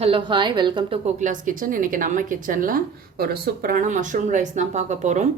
Hello hi welcome to Kokila's kitchen. இன்றைக்கி நம்ம கிச்சனில் ஒரு சூப்பரான மஷ்ரூம் ரைஸ் தான் பார்க்க போகிறோம்.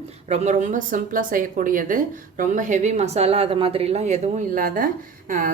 ரொம்ப சிம்பிளாக செய்யக்கூடியது. ரொம்ப ஹெவி மசாலா அது மாதிரிலாம் எதுவும் இல்லாத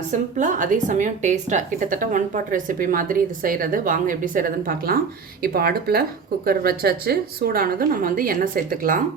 சிம்பிளாக அதே சமயம் டேஸ்ட்டாக கிட்டத்தட்ட ஒன் பாட் ரெசிபி மாதிரி இது செய்கிறது. வாங்க எப்படி செய்கிறதுன்னு பார்க்கலாம். இப்போ அடுப்பில் குக்கர் வச்சாச்சு. சூடானதும் நம்ம எண்ணெய் சேர்த்துக்கலாம்.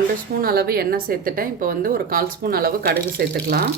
1 ஸ்பூன் அளவு எண்ணெய் சேர்த்துட்டேன். இப்போ ஒரு 1/4 ஸ்பூன் அளவு கடுகு சேர்த்துக்கலாம்.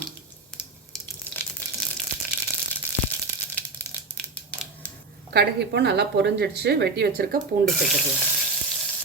கடுகு இப்போ நல்லா பொரிஞ்சிடுச்சு. வெட்டி வச்சுருக்க பூண்டு சேர்த்துக்கலாம்.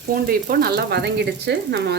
பூண்டு இப்போ நல்லா வதங்கிடுச்சு. நம்ம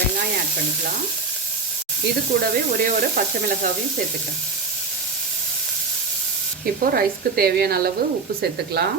வெங்காயம் ஆட் பண்ணிக்கலாம். இது கூடவே ஒரே ஒரு பச்சை மிளகாவையும் சேர்த்துக்கலாம். இப்போ ரைஸ்க்கு தேவையான அளவு உப்பு சேர்த்துக்கலாம்.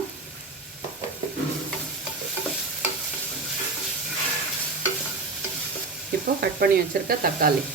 இப்போ கட் பண்ணி வச்சுருக்க தக்காளி,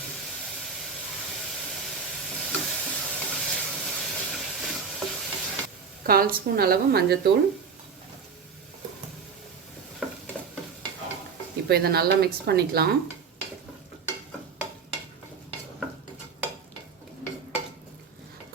கால் ஸ்பூன் அளவு மஞ்சத்தூள். இப்போ இதை நல்லா மிக்ஸ் பண்ணிக்கலாம்.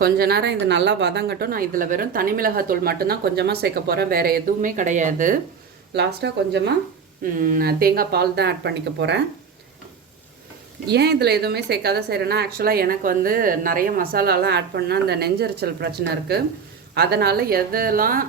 கொஞ்ச நேரம் இது நல்லா வதங்கட்டும். நான் இதில் வெறும் தனி மிளகாத்தூள் மட்டும்தான் கொஞ்சமாக சேர்க்க போகிறேன், வேறு எதுவுமே கிடையாது. லாஸ்ட்டாக கொஞ்சமாக தேங்காய் பால் தான் ஆட் பண்ணிக்க போகிறேன். ஏன் இதில் எதுவுமே சேர்க்காத செய்கிறேன்னா, ஆக்சுவலாக எனக்கு நிறைய மசாலாலாம் ஆட் பண்ணால் அந்த நெஞ்சரிச்சல் பிரச்சனை இருக்குது. அதனால் எதெல்லாம்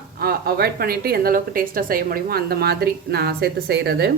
அவாய்ட் பண்ணிவிட்டு எந்த அளவுக்கு டேஸ்ட்டாக செய்ய முடியுமோ அந்த மாதிரி நான் சேர்த்து செய்கிறது.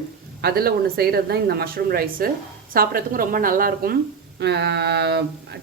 அதில் ஒன்று செய்கிறது தான் இந்த மஷ்ரூம் ரைஸு. சாப்பிட்றதுக்கும் ரொம்ப நல்லாயிருக்கும்,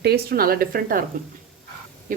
டேஸ்ட்டும் நல்லா டிஃப்ரெண்ட்டாக இருக்கும்.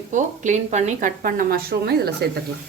இப்போது க்ளீன் பண்ணி கட் பண்ண மஷ்ரூமை இதில் சேர்த்துக்கலாம்.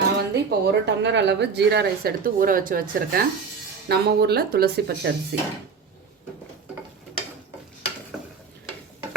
நான் இப்போ 1 டம்ளர் அளவு ஜீரா ரைஸ் எடுத்து ஊற வச்சுருக்கேன். நம்ம ஊரில் துளசி பச்சரிசி.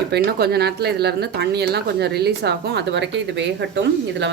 இப்போ இன்னும் கொஞ்சம் நேரத்தில் இதிலேருந்து தண்ணி எல்லாம் கொஞ்சம் ரிலீஸ் ஆகும். அது வரைக்கும் இது வேகட்டும். இதில்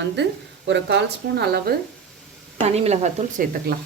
ஒரு 1/4 ஸ்பூன் அளவு தனி மிளகாத்தூள் சேர்த்துக்கலாம்.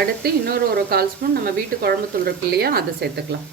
அடுத்து இன்னொரு 1/4 ஸ்பூன் நம்ம வீட்டு குழம்புத்தூள் இருக்கு இல்லையா, அதை சேர்த்துக்கலாம்.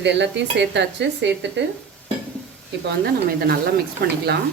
இது எல்லாத்தையும் சேர்த்தாச்சு. சேர்த்துட்டு இப்போ நம்ம இதை நல்லா மிக்ஸ் பண்ணிக்கலாம்.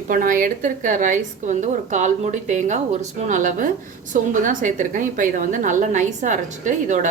இப்போ நான் எடுத்திருக்க ரைஸ்க்கு ஒரு 1/4 மூடி தேங்காய், 1 ஸ்பூன் அளவு சோம்பு தான் சேர்த்துருக்கேன். இப்போ இதை நல்லா நைஸாக அரைச்சிட்டு இதோட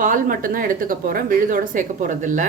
பால் மட்டும்தான் எடுத்துக்க போகிறேன், விழுதோடு சேர்க்க போகிறதில்ல.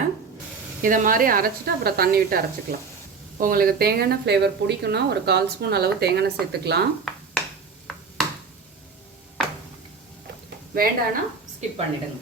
இதை மாதிரி அரைச்சிட்டு அப்புறம் தண்ணி விட்டு அரைச்சிக்கலாம். உங்களுக்கு தேங்காய் ஃப்ளேவர் பிடிக்குன்னா ஒரு 1/4 ஸ்பூன் அளவு தேங்காய் சேர்த்துக்கலாம். வேண்டான்னா ஸ்கிப் பண்ணிடுங்க.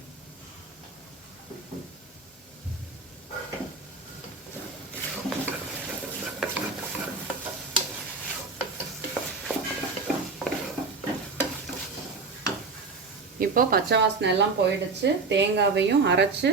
இப்போ பச்சை வாசனை எல்லாம் போயிடுச்சு. தேங்காவையும் அரைச்சி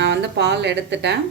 நான் பால் எடுத்துட்டேன்.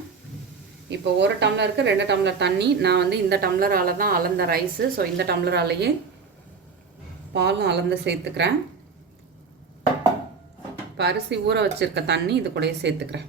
இப்போ 1 டம்ளருக்கு 2 டம்ளர் தண்ணி. நான் இந்த டம்ளரால் தான் அளந்த ரைஸு. ஸோ இந்த டம்ளராலேயே பாலும் அளந்து சேர்த்துக்கிறேன். இப்போ அரிசி ஊற வச்சுருக்க தண்ணி இது கூட சேர்த்துக்கிறேன்.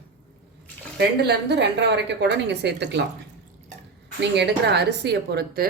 2லேருந்து 2.5 வரைக்கும் கூட நீங்கள் சேர்த்துக்கலாம், நீங்கள் எடுக்கிற அரிசியை பொறுத்து.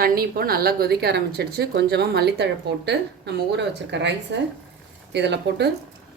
தண்ணி இப்போது நல்லா கொதிக்க ஆரம்பிச்சிடுச்சு. கொஞ்சமாக மல்லித்தழை போட்டு நம்ம ஊற வச்சுருக்க ரைஸை இதில் போட்டு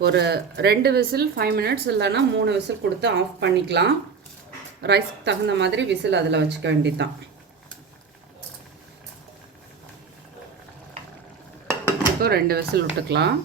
ஒரு 2 விசில் 5 மினிட்ஸ் இல்லைன்னா 3 விசில் கொடுத்து ஆஃப் பண்ணிக்கலாம். ரைஸ்க்கு தகுந்த மாதிரி விசில் அதில் வச்சுக்க வேண்டியதுதான். இப்போ 2 விசில் விட்டுக்கலாம்.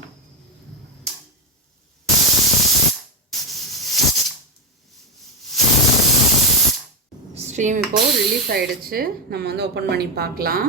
ஸ்டீம் இப்போது ரிலீஸ் ஆகிடுச்சு. நம்ம ஓப்பன் பண்ணி பார்க்கலாம்.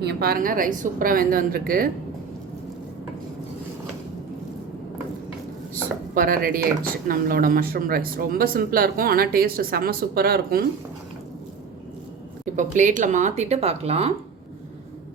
நீங்கள் பாருங்கள், ரைஸ் சூப்பராக வெந்து வந்திருக்கு. சூப்பராக ரெடி ஆகிடுச்சு நம்மளோட மஷ்ரூம் ரைஸ். ரொம்ப சிம்பிளாக இருக்கும், ஆனால் டேஸ்ட்டு செம்ம சூப்பராக இருக்கும். இப்போ பிளேட்டில் மாற்றிட்டு பார்க்கலாம்.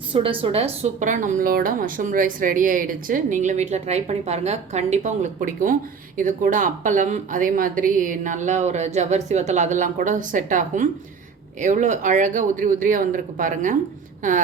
சுட சுட சூப்பராக நம்மளோட மஷ்ரூம் ரைஸ் ரெடி ஆகிடுச்சு. நீங்களும் வீட்டில் ட்ரை பண்ணி பாருங்கள், கண்டிப்பாக உங்களுக்கு பிடிக்கும். இது கூட அப்பளம், அதே மாதிரி நல்லா ஒரு ஜவ்வரிசி வத்தல் அதெல்லாம் கூட செட் ஆகும். எவ்வளோ அழகாக உதிரியாக வந்திருக்கு பாருங்கள்.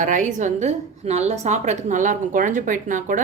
ரைஸ் வந்து நல்லா சாப்பிட்றதுக்கு நல்லாயிருக்கும். குழஞ்சி போயிட்டுனா கூட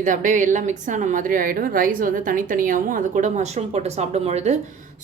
இது அப்படியே எல்லாம் மிக்ஸ் ஆன மாதிரி ஆகிடும். ரைஸ் வந்து தனித்தனியாகவும் அது கூட மஷ்ரூம் போட்டு சாப்பிடும் பொழுது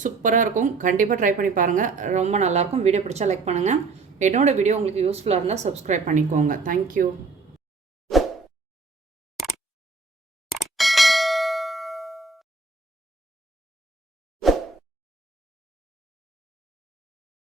சூப்பராக இருக்கும். கண்டிப்பாக ட்ரை பண்ணி பாருங்கள், ரொம்ப நல்லாயிருக்கும். வீடியோ பிடிச்சா லைக் பண்ணுங்கள். என்னோடய வீடியோ உங்களுக்கு யூஸ்ஃபுல்லாக இருந்தால் சப்ஸ்கிரைப் பண்ணிக்கோங்க. தேங்க்யூ.